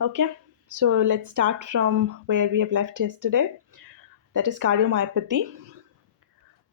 Okay, so let's start from where we have left yesterday. That is cardiomyopathy.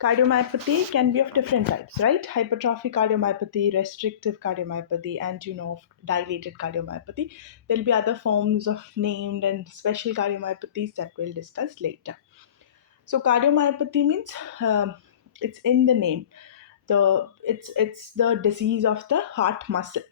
Cardiomyopathy can be of different types, right? Hypertrophic cardiomyopathy, restrictive cardiomyopathy, and dilated cardiomyopathy. There'll be other forms of named and special cardiomyopathies that we'll discuss later. So cardiomyopathy means it's in the name. It's the disease of the heart muscle.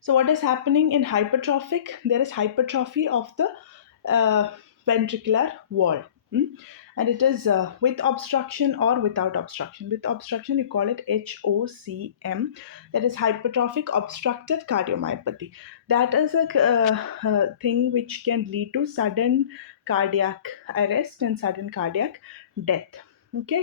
So what is happening in hypertrophic? There is hypertrophy of the ventricular wall. And it is with obstruction or without obstruction. With obstruction, you call it HOCM. That is hypertrophic obstructive cardiomyopathy. That is a thing which can lead to sudden cardiac arrest and sudden cardiac death. Okay,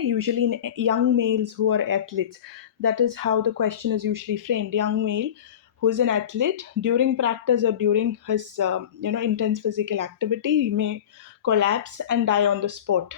usually in young males who are athletes, that is how the question is usually framed. Young male who's an athlete during practice or during his intense physical activity, he may collapse and die on the spot.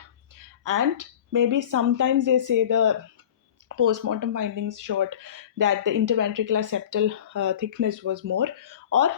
And maybe sometimes they say the post-mortem findings showed that the interventricular septal thickness was more, or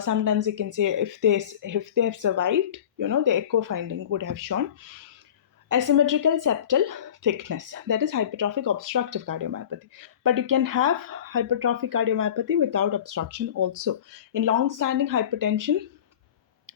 sometimes you can say if they have survived, the echo finding would have shown asymmetrical septal thickness. That is hypertrophic obstructive cardiomyopathy. But you can have hypertrophic cardiomyopathy without obstruction also. In long-standing hypertension,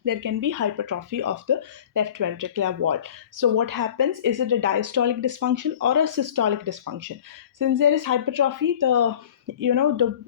there can be hypertrophy of the left ventricular wall. So what happens, is it a diastolic dysfunction or a systolic dysfunction? Since there is hypertrophy, the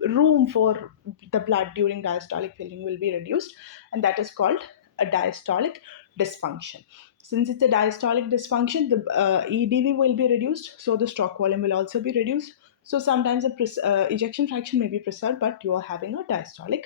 room for the blood during diastolic filling will be reduced, and that is called a diastolic dysfunction. Since it's a diastolic dysfunction, the EDV will be reduced, so the stroke volume will also be reduced. So sometimes ejection fraction may be preserved, but you are having a diastolic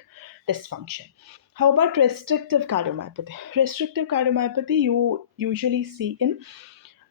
dysfunction. How about restrictive cardiomyopathy? Restrictive cardiomyopathy you usually see in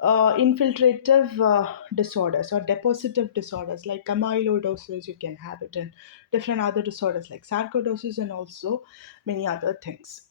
infiltrative disorders or depositive disorders like amyloidosis. You can have it in different other disorders like sarcoidosis and also many other things.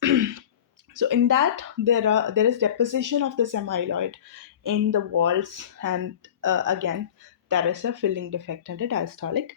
So in that, there is deposition of this amyloid in the walls, and again there is a filling defect and a diastolic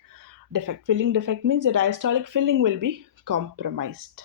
defect. Filling defect means the diastolic filling will be compromised.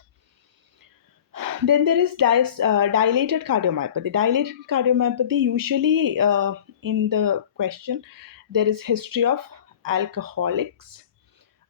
Then there is dilated cardiomyopathy. Dilated cardiomyopathy, usually in the question, there is history of alcoholics,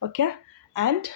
okay, and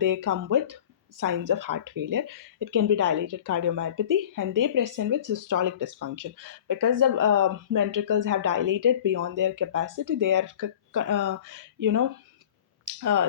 they come with signs of heart failure. It can be dilated cardiomyopathy, and they present with systolic dysfunction because the ventricles have dilated beyond their capacity. They are, you know,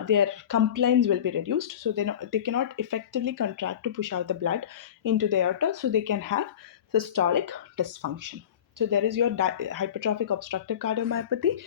their compliance will be reduced, so they cannot effectively contract to push out the blood into the aorta, so they can have systolic dysfunction. So there is your hypertrophic obstructive cardiomyopathy.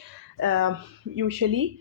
Usually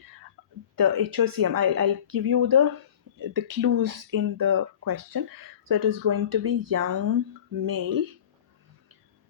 the HOCM, I'll give you the clues in the question. So it is going to be young male,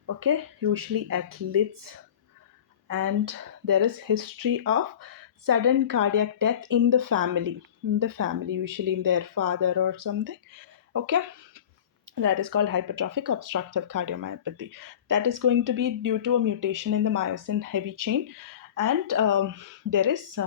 okay, usually athletes, and there is history of sudden cardiac death in the family, usually in their father or something, okay. That is called hypertrophic obstructive cardiomyopathy. That is going to be due to a mutation in the myosin heavy chain, and there is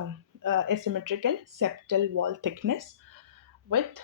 asymmetrical septal wall thickness with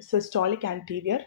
systolic anterior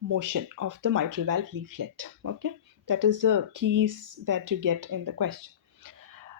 motion of the mitral valve leaflet, okay. That is the keys that you get in the question.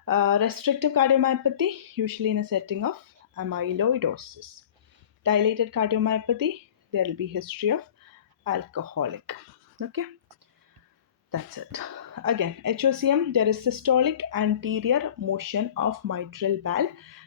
Restrictive cardiomyopathy, usually in a setting of amyloidosis. Dilated cardiomyopathy, there will be history of alcoholic. Okay, that's it. Again, HOCM, there is systolic anterior motion of mitral valve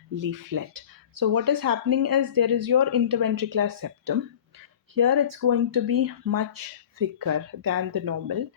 leaflet. So what is happening is there is your interventricular septum. Here it's going to be much thicker than the normal,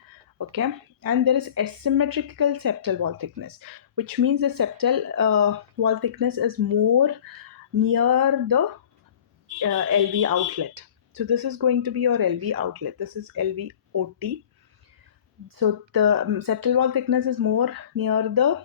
okay, and there is asymmetrical septal wall thickness, which means the septal wall thickness is more near the LV outlet. So this is going to be your LV outlet. This is LVOT. So the septal wall thickness is more near the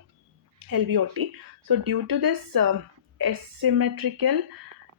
LVOT. So due to this asymmetrical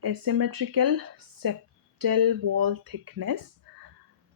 septal wall thickness,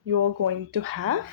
you are going to have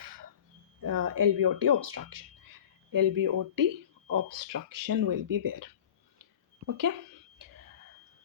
LVOT obstruction. LVOT obstruction will be there. Okay.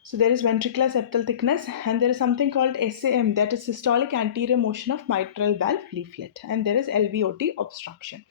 So there is ventricular septal thickness, and there is something called SAM, that is systolic anterior motion of mitral valve leaflet, and there is LVOT obstruction.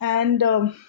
And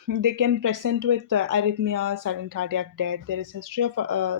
they can present with arrhythmia, sudden cardiac death. There is history of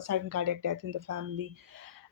sudden cardiac death in the family,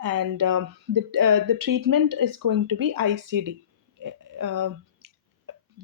and the treatment is going to be ICD, uh,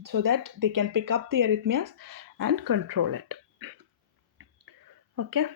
so that they can pick up the arrhythmias and control it. Okay.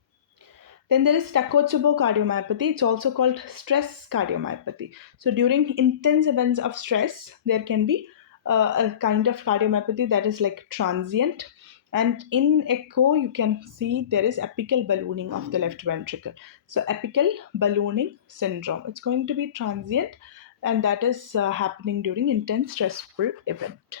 Then there is Takotsubo cardiomyopathy. It's also called stress cardiomyopathy. So during intense events of stress, there can be a kind of cardiomyopathy that is like transient. And in echo, you can see there is apical ballooning of the left ventricle. So apical ballooning syndrome. It's going to be transient, and that is happening during intense stressful event.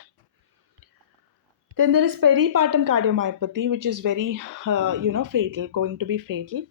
Then there is peripartum cardiomyopathy, which is very, fatal, going to be fatal.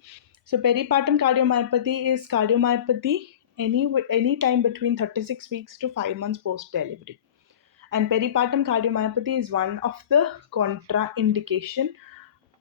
So peripartum cardiomyopathy is cardiomyopathy any time between 36 weeks to 5 months post delivery. And peripartum cardiomyopathy is one of the contraindication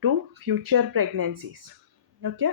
to future pregnancies. Okay,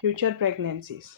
future pregnancies.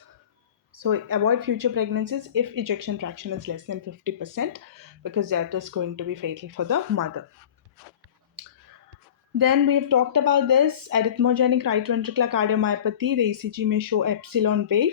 So avoid future pregnancies if ejection fraction is less than 50%, because that is going to be fatal for the mother. Then we've talked about this arrhythmogenic right ventricular cardiomyopathy. The ECG may show epsilon wave.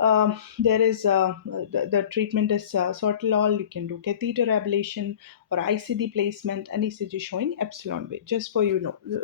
There is the treatment is sotalol. You can do catheter ablation or ICD placement, and ECG showing epsilon wave. Just for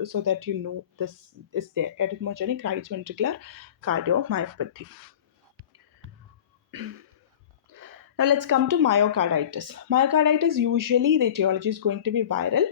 so that you know this is there. Arrhythmogenic right ventricular cardiomyopathy. Now let's come to myocarditis. Myocarditis, usually the etiology is going to be viral,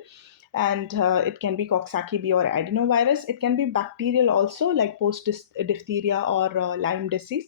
and it can be Coxsackie B or adenovirus. It can be bacterial also, like post diphtheria or Lyme disease.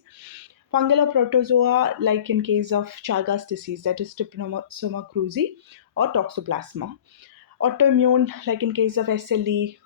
Fungal or protozoa, like in case of Chagas disease, that is Trypanosoma cruzi or Toxoplasma. Autoimmune, like in case of SLE,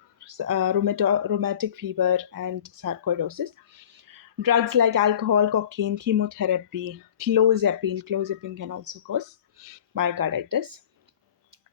rheumatic fever, and sarcoidosis. Drugs like alcohol, cocaine, chemotherapy, clozapine can also cause myocarditis.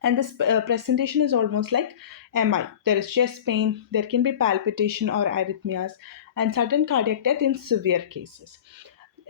And this presentation is almost like MI. There is chest pain, there can be palpitation or arrhythmias, and sudden cardiac death in severe cases.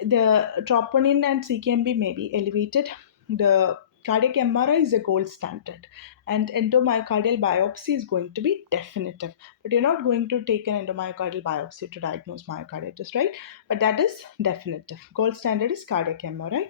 The troponin and CKMB may be elevated. The cardiac MRI is the gold standard, and endomyocardial biopsy is going to be definitive. But you're not going to take an endomyocardial biopsy to diagnose myocarditis, right? But that is definitive. Gold standard is cardiac MRI.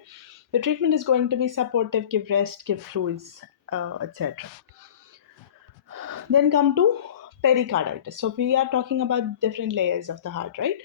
The treatment is going to be supportive, give rest, give fluids, etc. Then come to pericarditis. So we are talking about different layers of the heart, right?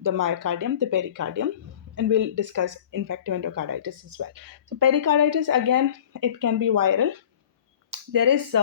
The myocardium, the pericardium, and we'll discuss infective endocarditis as well. So pericarditis, again, it can be viral. There is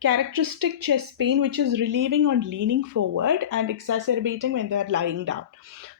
characteristic chest pain which is relieving on leaning forward and exacerbating when they are lying down.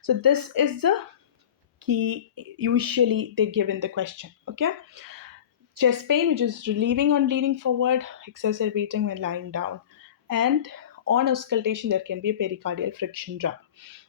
So this is the key usually they give in the question. Okay, chest pain which is relieving on leaning forward, exacerbating when lying down, and on auscultation there can be a pericardial friction drum.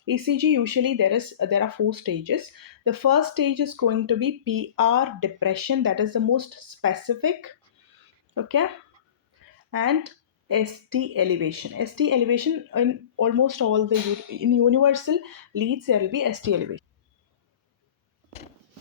ECG, usually there are four stages. The first stage is going to be PR depression, that is the most specific. Okay, and ST elevation. ST elevation in almost all the in universal leads there will be ST elevation.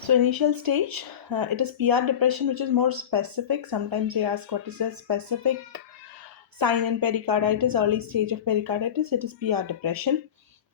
So initial stage, it is PR depression, which is more specific. Sometimes they ask what is the specific sign in pericarditis. Early stage of pericarditis, it is PR depression,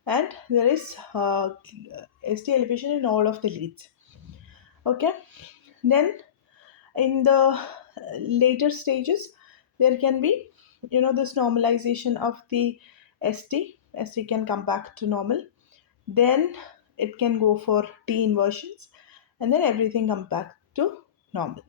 and there is ST elevation in all of the leads. Okay, then in the later stages, there can be this normalization of the ST. ST can come back to normal. Then it can go for T inversions, and then everything comes back to normal.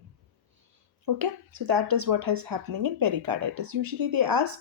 Okay, so that is what is happening in pericarditis. Usually they ask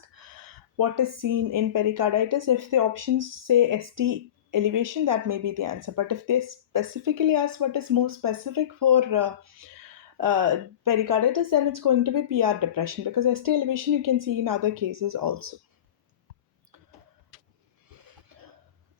what is seen in pericarditis. If the options say ST elevation, that may be the answer. But if they specifically ask what is more specific for pericarditis, then it's going to be PR depression, because ST elevation you can see in other cases also.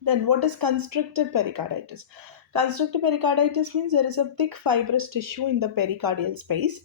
Then what is constrictive pericarditis? Constrictive pericarditis means there is a thick fibrous tissue in the pericardial space.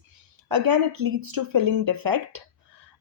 Again, it leads to filling defect,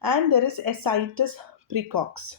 and there is ascites precox.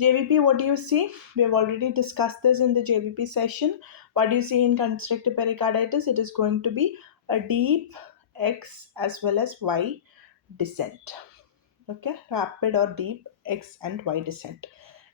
JVP, what do you see? We have already discussed this in the JVP session. What do you see in constrictive pericarditis? It is going to be a deep X as well as Y descent. Okay, rapid or deep X and Y descent.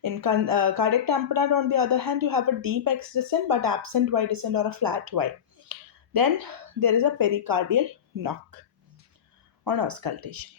In cardiac tamponade, on the other hand, you have a deep X descent but absent Y descent or a flat Y. Then there is a pericardial knock on auscultation.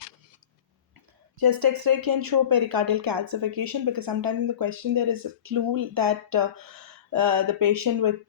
Chest X-ray can show pericardial calcification because sometimes in the question there is a clue that the patient with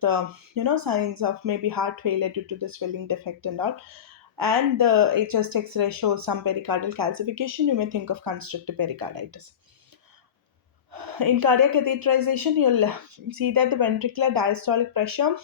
signs of maybe heart failure due to the swelling defect and all, and the chest X-ray shows some pericardial calcification. You may think of constrictive pericarditis. In cardiac catheterization, you'll see that the ventricular diastolic pressure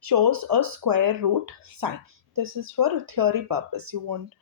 shows a square root sign. This is for theory purpose. You won't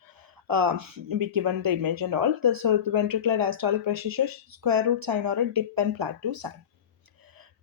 be given the image and all. So the ventricular diastolic pressure shows square root sign or a dip and plateau sign.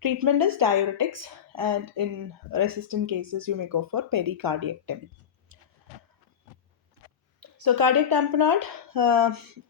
Treatment is diuretics, and in resistant cases, you may go for pericardiectomy. So cardiac tamponade,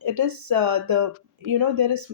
it is there is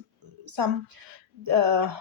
some uh,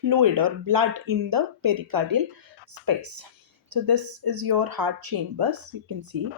fluid or blood in the pericardial space. So this is your heart chambers. You can see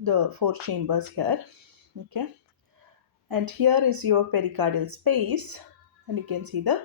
the four chambers here. Okay, and here is your pericardial space, and you can see the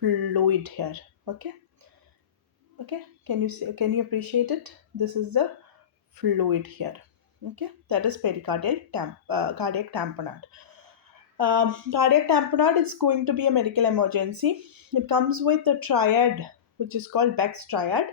fluid here. Okay, okay. Can you see? Can you appreciate it? This is the fluid here. Okay, that is cardiac tamponade. Cardiac tamponade is going to be a medical emergency. It comes with a triad, which is called Beck's triad.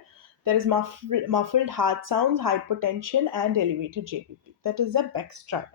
There is muffled heart sounds, hypotension, and elevated JVP. That is the Beck's triad.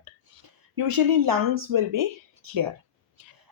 Usually, lungs will be clear.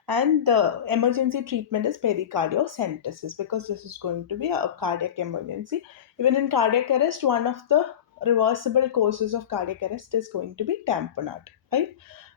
And the emergency treatment is pericardiocentesis because this is going to be a cardiac emergency. Even in cardiac arrest, one of the reversible causes of cardiac arrest is going to be tamponade, right?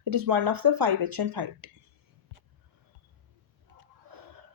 It is one of the 5H and 5T.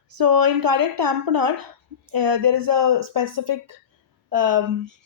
So in cardiac tamponade, there is a specific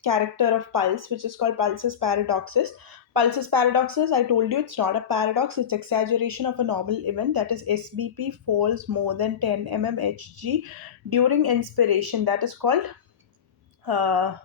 character of pulse which is called pulsus paradoxus. Pulsus paradoxus, I told you it's not a paradox, it's exaggeration of a normal event, that is SBP falls more than 10 mmHg during inspiration. That is called uh,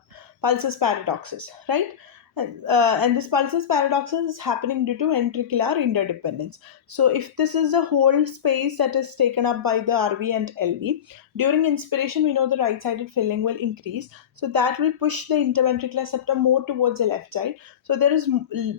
pulsus paradoxus, right? And this pulsus paradoxus is happening due to ventricular interdependence. So, if this is the whole space that is taken up by the RV and LV, during inspiration, we know the right sided filling will increase. So, that will push the interventricular septum more towards the left side. So, there is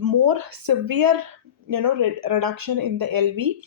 more severe, reduction in the LV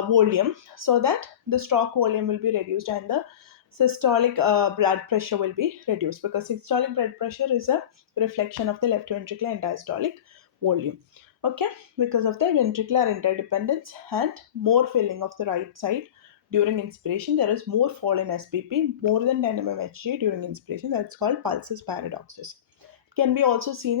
volume, so that the stroke volume will be reduced and the systolic blood pressure will be reduced, because systolic blood pressure is a reflection of the left ventricular and diastolic volume. Okay, because of the ventricular interdependence and more filling of the right side during inspiration, there is more fall in SPP, more than 10 mmHg during inspiration. That's called pulsus paradoxus. It can be also seen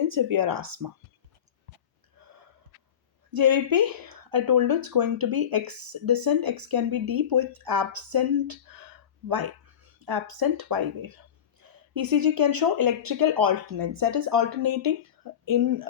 in severe asthma. JVP, I told you it's going to be X descent. X can be deep with Y, absent Y wave. ECG can show electrical alternance, that is alternating in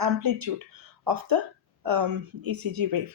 amplitude of the ECG wave.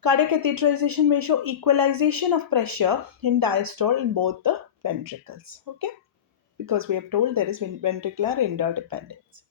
Cardiac catheterization may show equalization of pressure in diastole in both the ventricles. Okay, because we have told there is ventricular interdependence.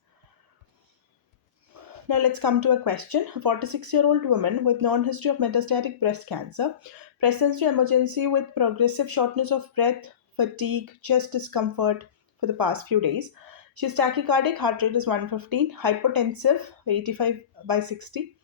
Now let's come to a question. A 46-year-old woman with non-history of metastatic breast cancer presents to emergency with progressive shortness of breath, fatigue, chest discomfort for the past few days. She is tachycardic, heart rate is 115, hypotensive, 85 by 60,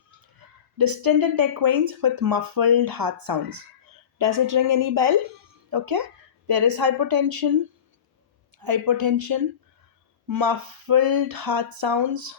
distended neck veins with muffled heart sounds. Does it ring any bell? Okay, there is hypotension, muffled heart sounds,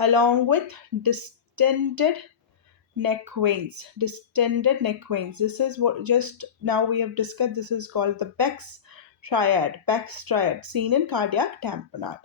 along with distended neck veins. This is what just now we have discussed. This is called the Beck's triad, seen in cardiac tamponade.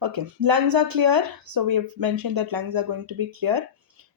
Okay, lungs are clear. So we have mentioned that lungs are going to be clear.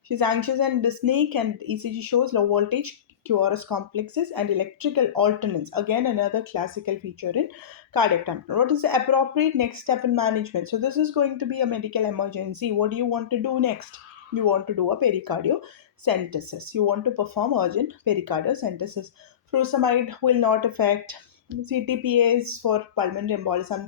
She's anxious and dyspneic, and ECG shows low voltage QRS complexes and electrical alternance. Again, another classical feature in cardiac tamponade. What is the appropriate next step in management? So this is going to be a medical emergency. What do you want to do next? You want to do a pericardio centesis. You want to perform urgent pericardiocentesis. Furosemide will not affect. CTPA is for pulmonary embolism.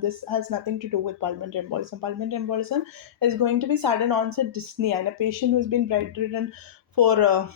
This has nothing to do with pulmonary embolism. Pulmonary embolism is going to be sudden onset dyspnea in a patient who's been bedridden for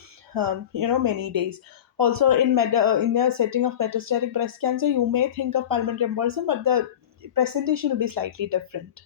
many days. Also, in the setting of metastatic breast cancer, you may think of pulmonary embolism, but the presentation will be slightly different.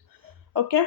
Okay,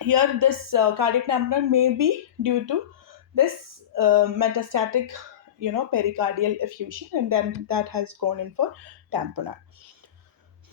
here this cardiac tamponade may be due to this metastatic, pericardial effusion, and then that has gone in for tamponade.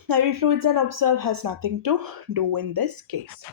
IV fluids and observe has nothing to do in this case.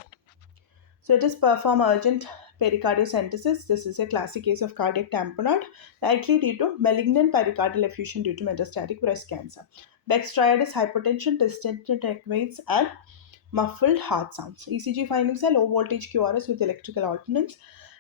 So it is perform urgent pericardiocentesis. This is a classic case of cardiac tamponade, likely due to malignant pericardial effusion due to metastatic breast cancer. Beck's triad is hypotension, distended neck veins, and muffled heart sounds. ECG findings are low voltage QRS with electrical alternance.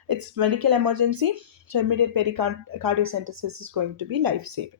It's medical emergency, so immediate pericardiocentesis is going to be life saving.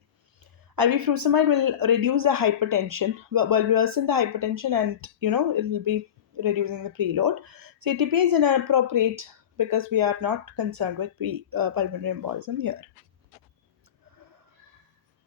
IV furosemide will reduce the hypertension, will worsen the hypertension, and it will be reducing the preload. CTP is inappropriate because we are not concerned with pulmonary embolism here.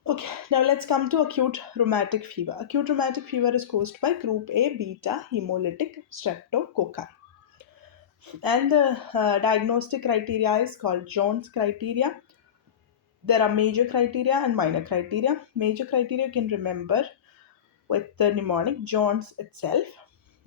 Okay, now let's come to acute rheumatic fever. Acute rheumatic fever is caused by group A beta hemolytic streptococci. And the diagnostic criteria is called Jones criteria. There are major criteria and minor criteria. Major criteria you can remember with the mnemonic Jones itself.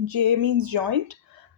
J means joint,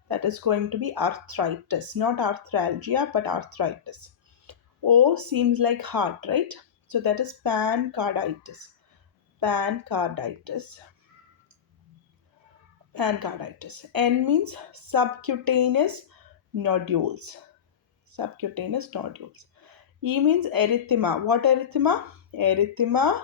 that is going to be arthritis, not arthralgia but arthritis. O seems like heart, right? So that is pancarditis. Pancarditis. Pancarditis. N means subcutaneous nodules. Subcutaneous nodules. E means erythema. What erythema? Erythema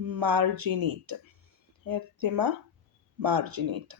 marginatum. Erythema marginatum.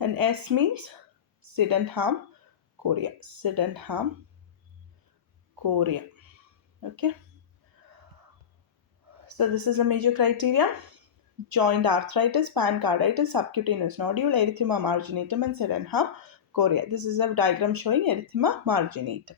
And S means Sydenham chorea. Sydenham chorea. Okay. So this is a major criteria. Joint arthritis, pancarditis, subcutaneous nodule, erythema marginatum, and Sydenham chorea. This is a diagram showing erythema marginatum.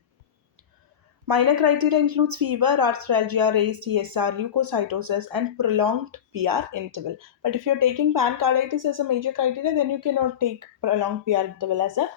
Minor criteria includes fever, arthralgia, raised ESR, leukocytosis, and prolonged PR interval. But if you're taking pancarditis as a major criteria, then you cannot take prolonged PR interval as a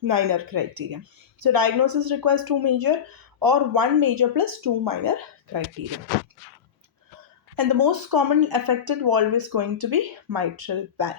minor criteria. So diagnosis requires two major or one major plus two minor criteria. And the most common affected valve is going to be mitral valve,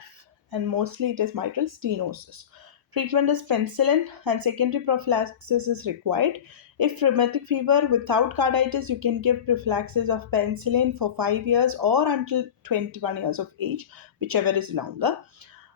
and mostly it is mitral stenosis. Treatment is penicillin, and secondary prophylaxis is required. If rheumatic fever without carditis, you can give prophylaxis of penicillin for 5 years or until 21 years of age, whichever is longer.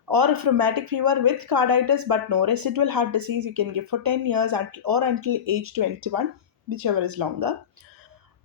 Or if rheumatic fever with carditis but no residual heart disease, you can give for 10 years until age 21, whichever is longer.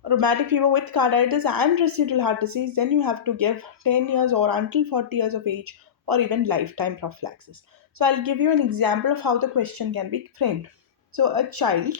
Rheumatic fever with carditis and residual heart disease, then you have to give 10 years or until 40 years of age, or even lifetime prophylaxis. So I'll give you an example of how the question can be framed. So a child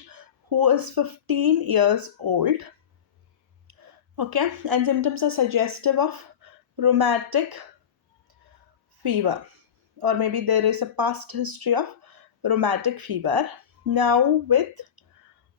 who is 15 years old, okay, and symptoms are suggestive of rheumatic fever, or maybe there is a past history of rheumatic fever. Now with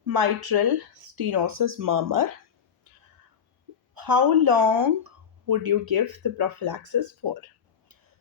mitral stenosis murmur, how long would you give the prophylaxis for?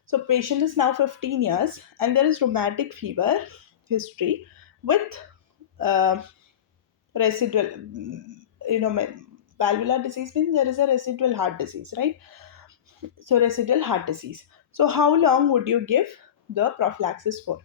So patient is now 15 years and there is rheumatic fever history with uh, residual, valvular disease means there is a residual heart disease, right? So residual heart disease. So how long would you give the prophylaxis for?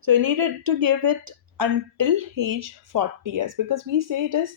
So you needed to give it until age 40 years, because we say it is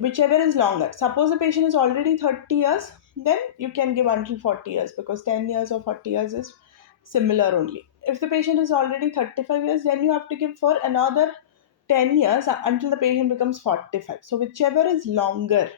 whichever is longer. Suppose the patient is already 30 years, then you can give until 40 years, because 10 years or 40 years is similar only. If the patient is already 35 years, then you have to give for another 10 years until the patient becomes 45. So whichever is longer,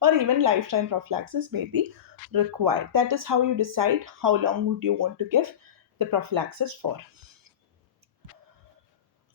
or even lifetime prophylaxis may be required. That is how you decide how long would you want to give the prophylaxis for.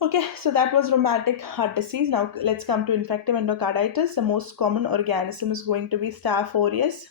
Okay, so that was rheumatic heart disease. Now let's come to infective endocarditis. The most common organism is going to be Staph aureus.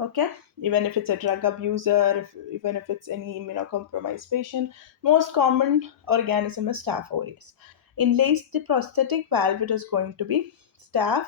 Okay, even if it's a drug abuser, even if it's any immunocompromised patient, most common organism is Staph aureus. Enlaced the prosthetic valve, it is going to be staph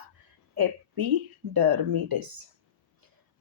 epidermidis.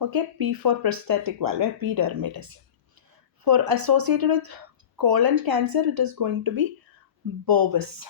Okay, P for prosthetic valve, epidermidis. For associated with colon cancer, it is going to be bovis,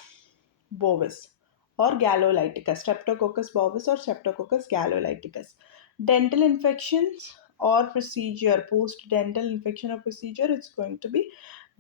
bovis, or gallolyticus, streptococcus bovis or streptococcus gallolyticus. Dental infections or procedure, post dental infection or procedure, it's going to be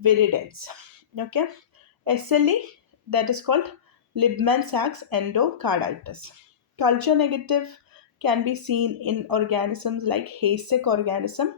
viridans. Okay, SLE, that is called Libman-Sachs endocarditis. Culture negative can be seen in organisms like Hayseck organism,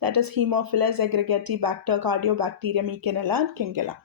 that is Haemophilus aggregati bacter cardiobacterium Echinella and Kingella.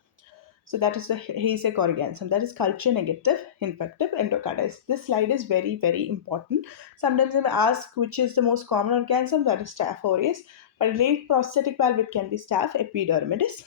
So that is the Hayseck organism. That is culture negative infective endocarditis. This slide is very, very important. Sometimes I may ask which is the most common organism. That is Staph aureus. But late prosthetic valve, it can be Staph epidermidis.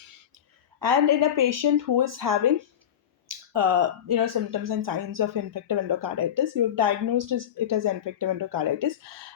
And in a patient who is having symptoms and signs of infective endocarditis, you've diagnosed it as infective endocarditis,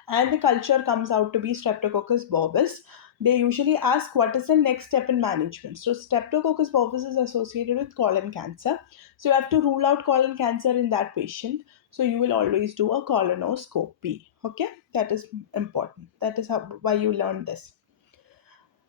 and the culture comes out to be streptococcus bovis. They usually ask what is the next step in management. So streptococcus bovis is associated with colon cancer, so you have to rule out colon cancer in that patient. So you will always do a colonoscopy. Okay, that is important. That is why you learn this.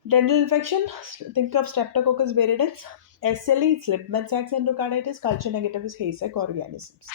Dental infection, think of Streptococcus viridans. SLE, it's Libman-Sachs endocarditis. Culture negative is Hayseck organisms.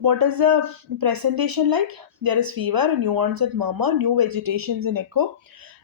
What is the presentation like? There is fever, new onset murmur, new vegetations in echo,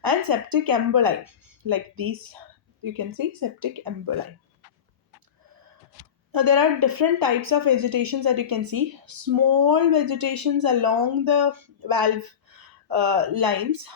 and septic emboli. Like these, you can see septic emboli. Now, there are different types of vegetations that you can see. Small vegetations along the valve lines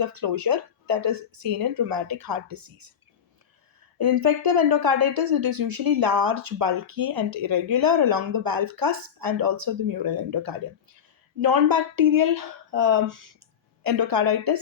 of closure, that is seen in rheumatic heart disease. In infective endocarditis, it is usually large, bulky, and irregular along the valve cusp and also the mural endocardium. Non-bacterial um, endocarditis,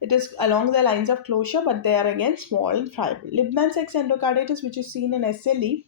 it is along the lines of closure, but they are again small and friable. Libman-Sachs endocarditis, which is seen in SLE,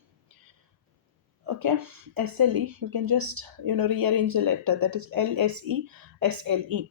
okay, SLE, you can just rearrange the letter, that is LSE, SLE.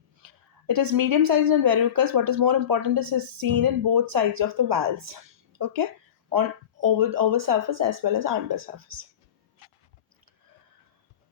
It is medium sized and verrucous. What is more important is seen in both sides of the valves, okay, on over surface as well as under surface.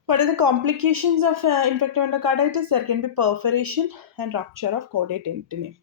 What are the complications of infective endocarditis? There can be perforation and rupture of chordate tentina.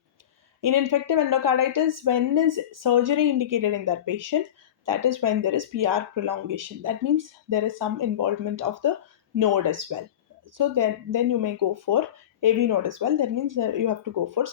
In infective endocarditis, when is surgery indicated in that patient? That is when there is PR prolongation. That means there is some involvement of the node as well. So then you may go for AV node as well. That means that you have to go for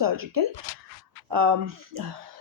um,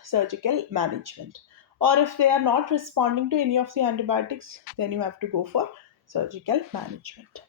surgical management. Or if they are not responding to any of the antibiotics, then you have to go for surgical management.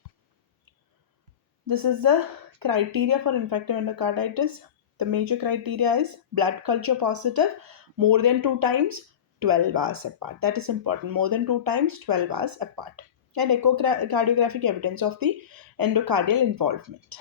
This is the criteria for infective endocarditis. The major criteria is blood culture positive more than 2 times 12 hours apart. That is important. More than 2 times 12 hours apart. And echocardiographic evidence of the endocardial involvement.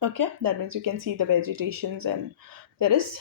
Okay, that means you can see the vegetations and there is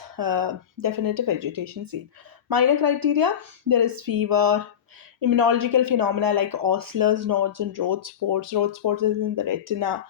definitive vegetation seen. Minor criteria, there is fever, immunological phenomena like Osler's nodes and road spots. Road spots is in the retina,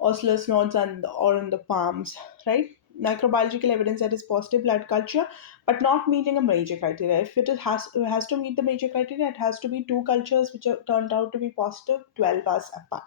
Osler's nodes or in the palms, right? Microbiological evidence that is positive blood culture, but not meeting a major criteria. If it has to meet the major criteria, it has to be two cultures which are turned out to be positive 12 hours apart.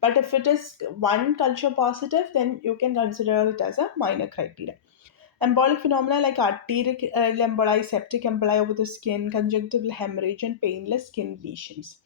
But if it is one culture positive, then you can consider it as a minor criteria. Embolic phenomena like arterial emboli, septic emboli over the skin, conjunctival hemorrhage, and painless skin lesions,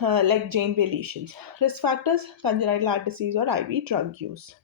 like Janeway lesions. Risk factors: congenital heart disease or IV drug use.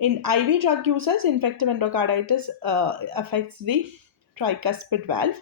In IV drug users, infective endocarditis affects the tricuspid valve.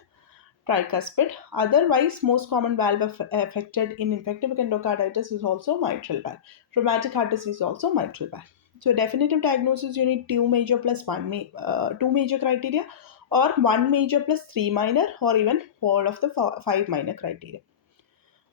Tricuspid. Otherwise, most common valve affected in infective endocarditis is also mitral valve. Rheumatic heart disease is also mitral valve. So, definitive diagnosis, you need two major plus two major criteria, or one major plus three minor, or even all of the five minor criteria.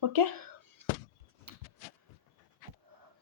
Okay.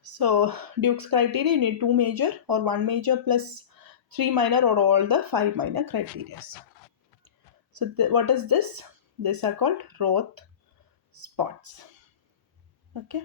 So, Duke's criteria, you need two major or one major plus three minor or all the five minor criteria. So, what is this? These are called Roth spots. Okay.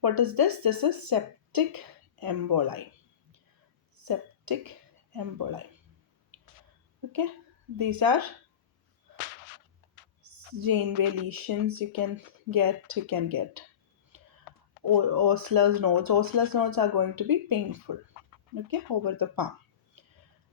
What is this? This is septic emboli. Septic emboli. Okay. These are Janeway lesions you can get Osler's nodes. Osler's nodes are going to be painful, okay, over the palm.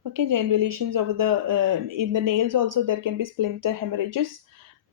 Okay, Janeway lesions over the in the nails also there can be splinter hemorrhages.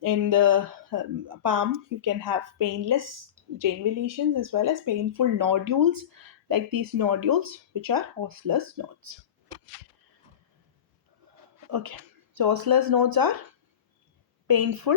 In the palm, you can have painless Janeway lesions as well as painful nodules, like these nodules, which are Osler's nodes. Okay, so Osler's nodes are painful,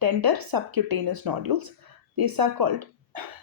tender subcutaneous nodules. These are called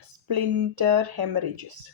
splinter hemorrhages.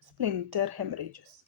Splinter hemorrhages.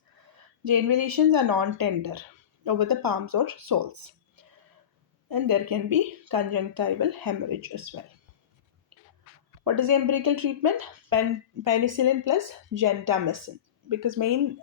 Janeway lesions are non-tender over the palms or soles, and there can be conjunctival hemorrhage as well. What is the empirical treatment? Penicillin plus gentamicin, because main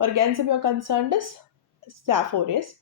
organism you're concerned is Staph aureus,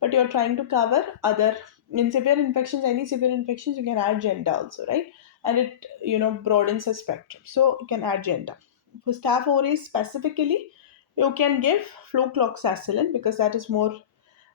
but you're trying to cover other in severe infections. Any severe infections you can add Genta also, right? And it broadens the spectrum, so you can add Genta. For Staph aureus specifically, you can give flucloxacillin because that is more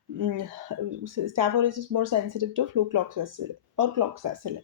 Staph aureus is more sensitive to flucloxacillin or cloxacillin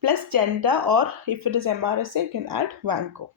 plus Genta, or if it is MRSA, you can add Vanco.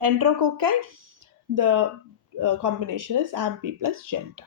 Enterococci, the combination is AMP plus Genta.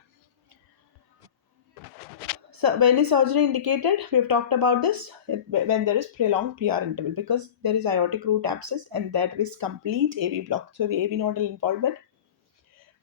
So when is surgery indicated? We've talked about this when there is prolonged PR interval, because there is aortic root abscess and there is complete AV block. So the AV nodal involvement,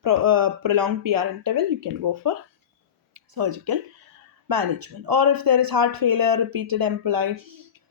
prolonged PR interval, you can go for surgical management. Or if there is heart failure, repeated emboli,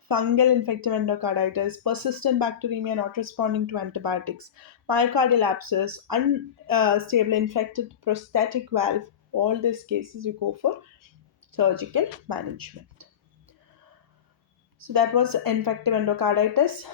fungal infective endocarditis, persistent bacteremia not responding to antibiotics, myocardial abscess, unstable infected prostatic valve, all these cases you go for surgical management. So that was infective endocarditis.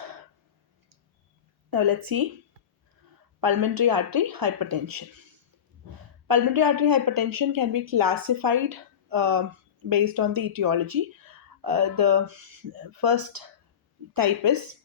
Now let's see pulmonary artery hypertension. Pulmonary artery hypertension can be classified based on the etiology. The first type is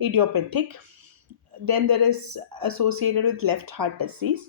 idiopathic. Then there is associated with left heart disease.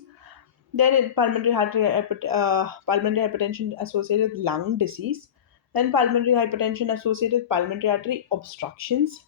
Then pulmonary hypertension associated with lung disease. Then pulmonary hypertension associated with pulmonary artery obstructions,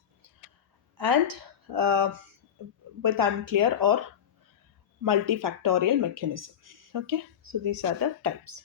and uh, with unclear or multifactorial mechanism. Okay, so these are the types.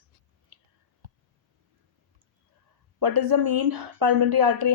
What is the mean pulmonary artery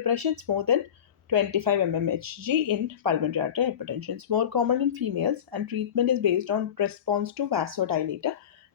pressure? It's more than 25 mmHg in pulmonary artery hypertension. It's more common in females, and treatment is based on response to vasodilator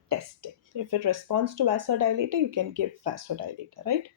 testing. If it responds to vasodilator, you can give vasodilator, right?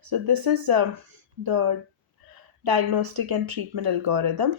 So this is the diagnostic and treatment algorithm.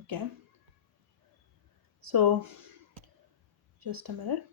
Okay. So just a minute.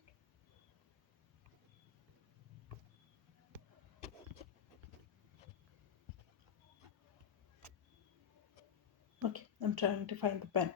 Okay, I'm trying to find the pen.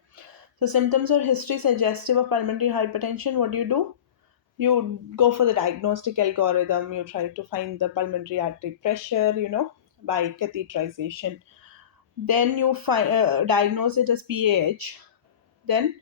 So symptoms or history suggestive of pulmonary hypertension. What do? You go for the diagnostic algorithm. You try to find the pulmonary artery pressure, by catheterization. Then you diagnose it as PAH. Then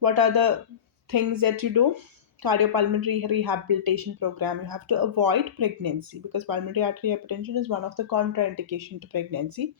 what are the things that you do? Cardiopulmonary rehabilitation program. You have to avoid pregnancy because pulmonary artery hypertension is one of the contraindication to pregnancy.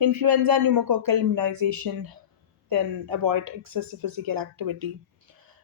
Influenza pneumococcal immunization. Then avoid excessive physical activity.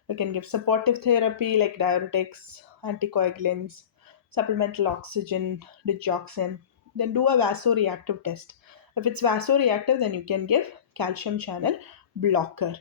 You can give supportive therapy like diuretics, anticoagulants, supplemental oxygen, digoxin. Then do a vasoreactive test. If it's vasoreactive, then you can give calcium channel blocker.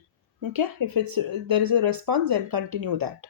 Okay, if there is a response, then continue that.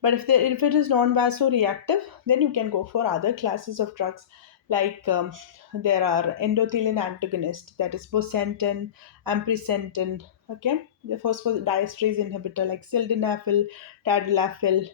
But if it is non-vasoreactive, then you can go for other classes of drugs like there are endothelin antagonist, that is bosentan, ampresentan. Okay, the phosphodiesterase inhibitor like sildenafil, tadalafil.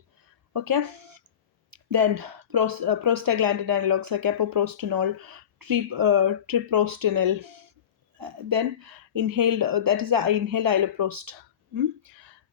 Okay, then prostaglandin analogs like epoprostenol, treprostinil. Then inhaled that is the inhaled iloprost. Hmm?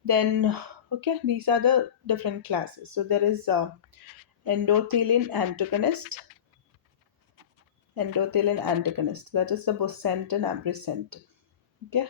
Then okay, these are the different classes. So there is endothelin antagonist, that is the bosentan, ampresentan. Okay,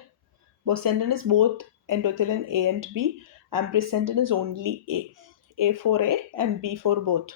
Bosentan is both endothelin A and B. Ambrisentan is only A for A and B for both.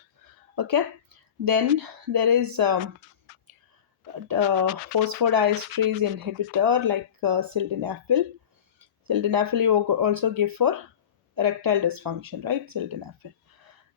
Okay. Then there is phosphodiesterase inhibitor like sildenafil. Sildenafil you also give for erectile dysfunction, right? Sildenafil.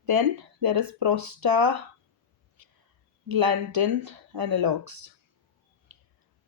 Then there is prostaglandin analogs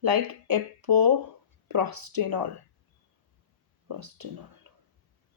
like epoprostinol. Prostinol.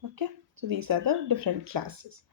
Okay, so these are the different classes.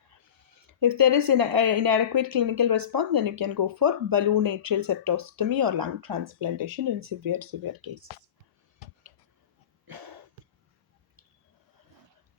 If there is inadequate clinical response, then you can go for balloon atrial septostomy or lung transplantation in severe cases.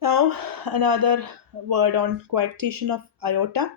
Now, another word on coarctation of aorta.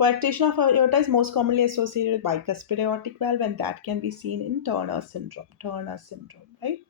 Coarctation of aorta is most commonly associated with bicuspid aortic valve, and that can be seen in Turner syndrome. Turner syndrome, right?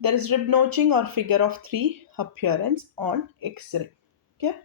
There is rib notching or figure of three appearance on X-ray. Okay.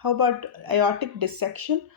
How about aortic dissection?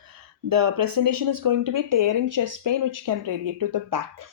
The presentation is going to be tearing chest pain, which can radiate to the back.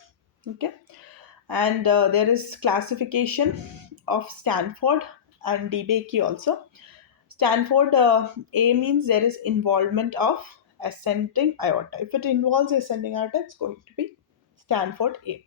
Okay, and there is classification of Stanford and DBAK also. Stanford A means there is involvement of ascending aorta. If it involves ascending aorta, it's going to be Stanford A.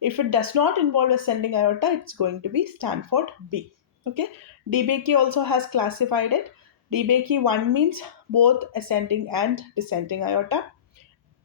If it does not involve ascending aorta, it's going to be Stanford B. Okay. DBAK also has classified it. DBAK 1 means both ascending and descending aorta.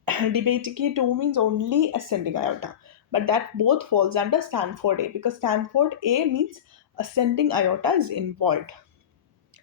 DBAK 2 means only ascending aorta. But that both falls under Stanford A because Stanford A means ascending aorta is involved.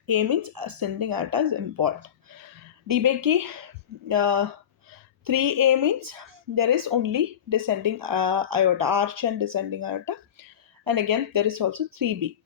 A means ascending aorta is involved. DBAK 3A means there is only descending aorta, arch and descending aorta. And again, there is also 3B.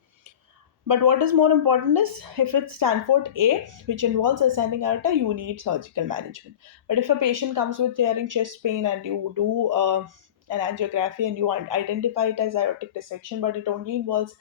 But what is more important is if it's Stanford A, which involves ascending aorta, you need surgical management. But if a patient comes with tearing chest pain and you do an angiography and you identify it as aortic dissection, but it only involves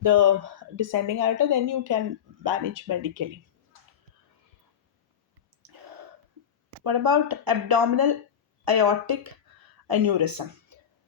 the descending aorta, then you can manage medically. What about abdominal aortic aneurysm?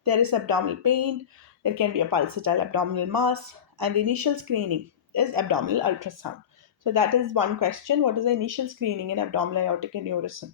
There is abdominal pain, there can be a pulsatile abdominal mass, and the initial screening is abdominal ultrasound. So, that is one question: what is the initial screening in abdominal aortic aneurysm?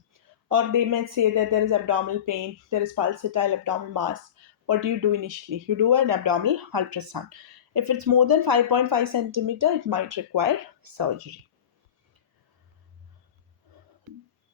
Or they may say that there is abdominal pain, there is pulsatile abdominal mass. What do you do initially? You do an abdominal ultrasound. If it's more than 5.5 centimeter, it might require surgery.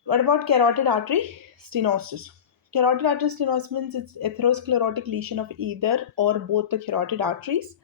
What about carotid artery stenosis? Carotid artery stenosis means it's atherosclerotic lesion of either or both the carotid arteries,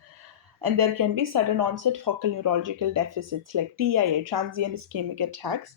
and there can be sudden onset focal neurological deficits like TIA, transient ischemic attacks.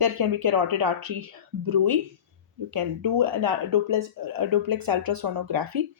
There can be carotid artery bruit. You can do a duplex ultrasonography.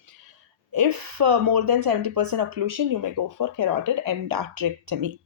If more than 70% occlusion, you may go for carotid endarterectomy.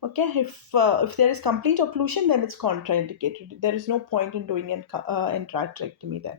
Okay, if there is complete occlusion, then it's contraindicated. There is no point in doing an endarterectomy then.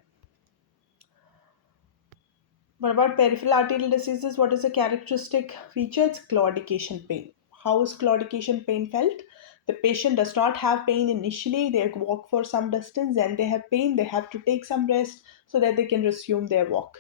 What about peripheral arterial diseases? What is the characteristic feature? It's claudication pain. How is claudication pain felt? The patient does not have pain initially. They walk for some distance, then they have pain. They have to take some rest so that they can resume their walk.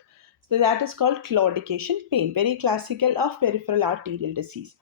So that is called claudication pain, very classical of peripheral arterial disease.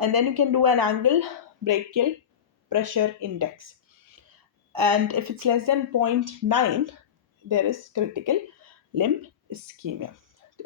And then you can do an angle brachial pressure index. And if it's less than zero point 0.9, there is critical limb ischemia.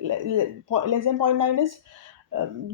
Less than 0.9 is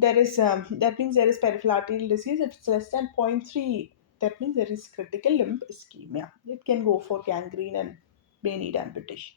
there is that means there is peripheral arterial disease. If it's less than zero point 0.3, that means there is critical limb ischemia. It can go for gangrene and may need amputation.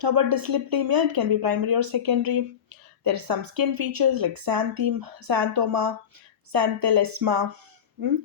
How about dyslipidemia? It can be primary or secondary. There are some skin features like xanthoma, xanthelasma. Hmm?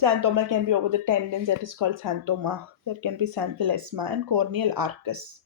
Xanthoma can be over the tendons, that is called xanthoma. There can be xanthelasma and corneal arcus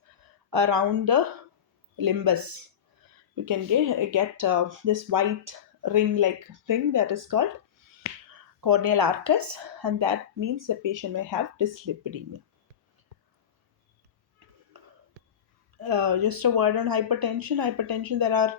around the limbus. You can get this white ring-like thing that is called corneal arcus, and that means the patient may have dyslipidemia. Just a word on hypertension. Hypertension, there are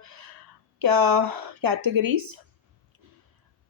categories.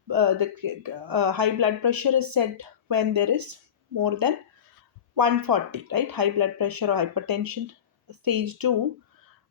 The high blood pressure is said when there is more than 140, right? High blood pressure or hypertension. Stage 2,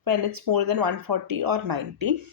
when it's more than 140 or 90.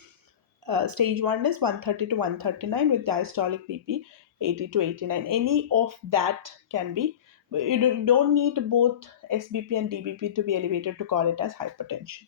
Stage 1 is 130 to 139 with diastolic BP 80 to 89. Any of that can be. You don't need both SBP and DBP to be elevated to call it as hypertension.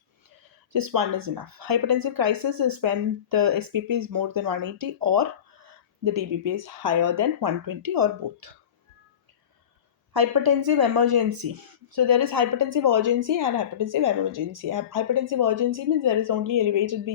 Just one is enough. Hypertensive crisis is when the SBP is more than 180 or the DBP is higher than 120 or both. Hypertensive emergency. So there is hypertensive urgency and hypertensive emergency. Hypertensive urgency means there is only elevated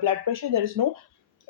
blood pressure, there is no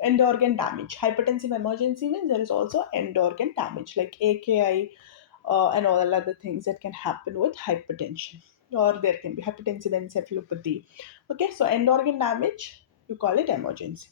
end organ damage. Hypertensive emergency means there is also end organ damage like AKI and all other things that can happen with hypertension. Or there can be hypertensive encephalopathy. Okay, so end organ damage, you call it emergency.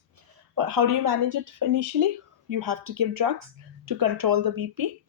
How do you manage it initially? You have to give drugs to control the BP,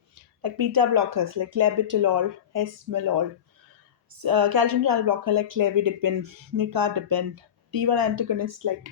like beta blockers like labetalol, esmolol, calcium channel blocker like clevidipine, nicardipine, D1 antagonist like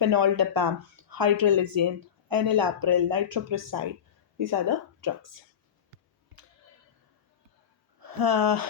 phenoldipam, hydralazine, enalapril, nitroprusside. These are the drugs.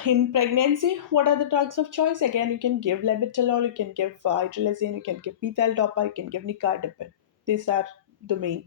In pregnancy, what are the drugs of choice? Again, you can give labetalol, you can give hydralazine, you can give beta-L-dopa, you can give nicardipine. These are the main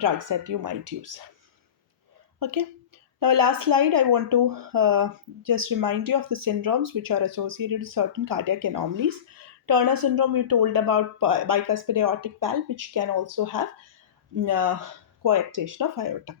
drugs that you might use. Okay. Now, last slide, I want to just remind you of the syndromes which are associated with certain cardiac anomalies. Turner syndrome, we told about bicuspid aortic valve, which can also have uh, coarctation of aorta.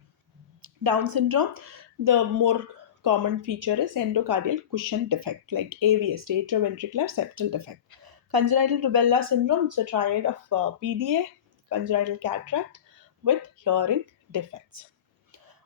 Down syndrome, the more common feature is endocardial cushion defect, like AVS, atrioventricular septal defect. Congenital rubella syndrome, it's a triad of PDA, congenital cataract with hearing defects.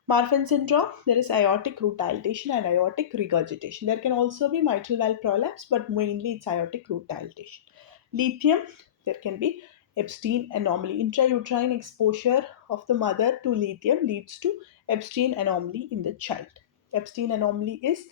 Marfan syndrome, there is aortic root dilatation and aortic regurgitation. There can also be mitral valve prolapse, but mainly it's aortic root dilatation. Lithium, there can be Epstein anomaly. Intrauterine exposure of the mother to lithium leads to Epstein anomaly in the child. Epstein anomaly is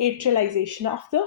atrialization of the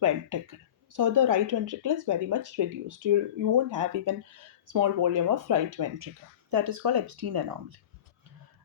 ventricle. So the right ventricle is very much reduced. You won't have even small volume of right ventricle. That is called Epstein anomaly,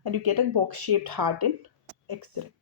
and you get a box shaped heart in X-ray.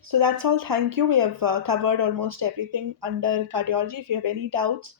So that's all. Thank you. We have covered almost everything under cardiology. If you have any doubts,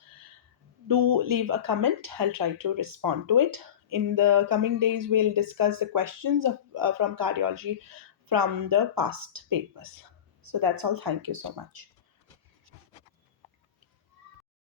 do leave a comment. I'll try to respond to it. In the coming days, we'll discuss the questions from cardiology from the past papers. So that's all. Thank you so much.